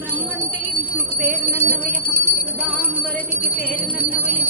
బ్రహ్మంటే విష్ణుకు పేరు నన్నవయ్య, సుధాంబరదికి పేరు నన్నవయ్య,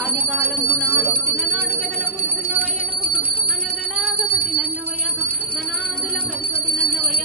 ఆది కాలము నాడు తిననాడు గదల కూర్చున్నవయ్య, నువ్వు అనగనాగపతి నన్నవయ్య, గణాదుల గణపతి నన్నవయ్య.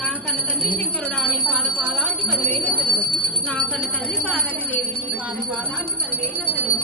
నా కన్న తండ్రి శంకరుడా నీ పాదపాదానికి 10,000 తెలుగు, నా కన్న తల్లి పార్వతీదేవి నీ పాదపాదానికి 10,000 తెలుగు,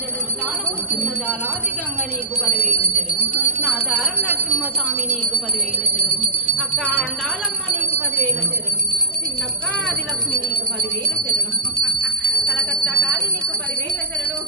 జడస్థానం కూర్చున్న జాలాది గంగ నీకు 10,000 తెలుగు, నా దారం నరసింహస్వామి నీకు 10,000 తెలుగు, అక్క అండాలమ్మ నీకు 10,000 తెలుగు, చిన్నక్క ఆదిలక్ష్మి నీకు 10,000 తెలుగు, కలకత్తా కాలి నీకు 10,000 తెలుగు,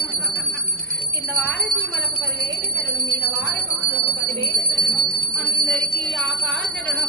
కింద వారి సీమలకు 10,000 తెలుగు, మీద వారి పక్షులకు 10,000 తెలుగు, అందరికీ ఆకాశలను.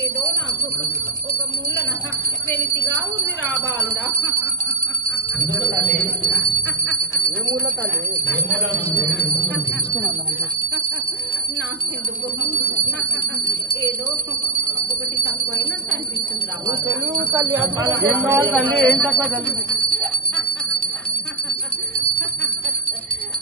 ఏదో నాకు ఒక మూలన వెలితిగా ఉంది రా బాలుడా. నాకెందుకు ఏదో ఒకటి తక్కువైనట్టు అనిపిస్తుంది రా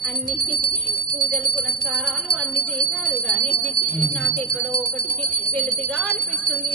అన్ని పూజలు పునస్కారాలు అన్ని చేశారు కానీ నాకెక్కడో ఒకటి వెలుతిగా అనిపిస్తుంది.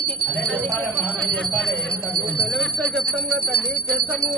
చెప్తాం కదా తల్లి, చేస్తాము,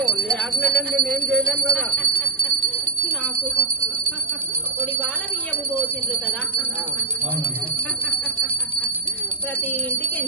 నేనేం చేయలేము కదా. నాకు ఒడివాల బియ్యము పోసిండ్రు కదా, ప్రతి ఇంటికి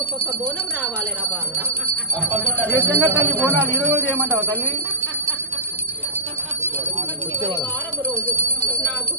ఒక్కొక్క బోనం రావాలి రా బాగా. తల్లి బోనాలు ఈరోజు చేయమంటావా తల్లి? వారము రోజు నాకు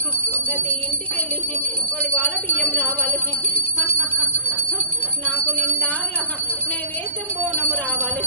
ప్రతి ఇంటికి వెళ్ళి వాడి వాళ్ళ బియ్యం రావాలి, నాకు నిండా నైవేద్యం బోనము రావాలి.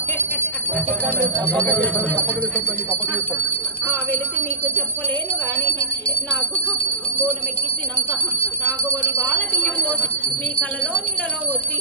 వెళితే మీకు చెప్పలేను గాని నాకు బోనం ఎక్కించినాక నాకు వాడి వాళ్ళ బియ్యం పోసి మీ కళలో నీడలో వచ్చి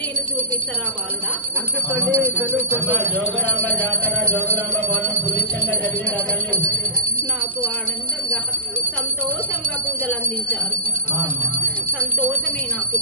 నేను చూపిస్తారా బాలుడా. నాకు ఆనందంగా సంతోషంగా పూజలు అందించారు, సంతోషమే నాకు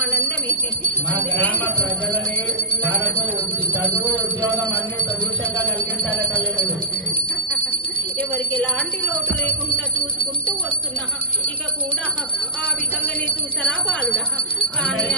ఆనందమే. ఎవరికి ఎలాంటి లోటు లేకుండా చూసుకుంటూ వస్తున్నా, ఇక కూడా ఆ విధంగానే చూసారా బాలుడా. కానీ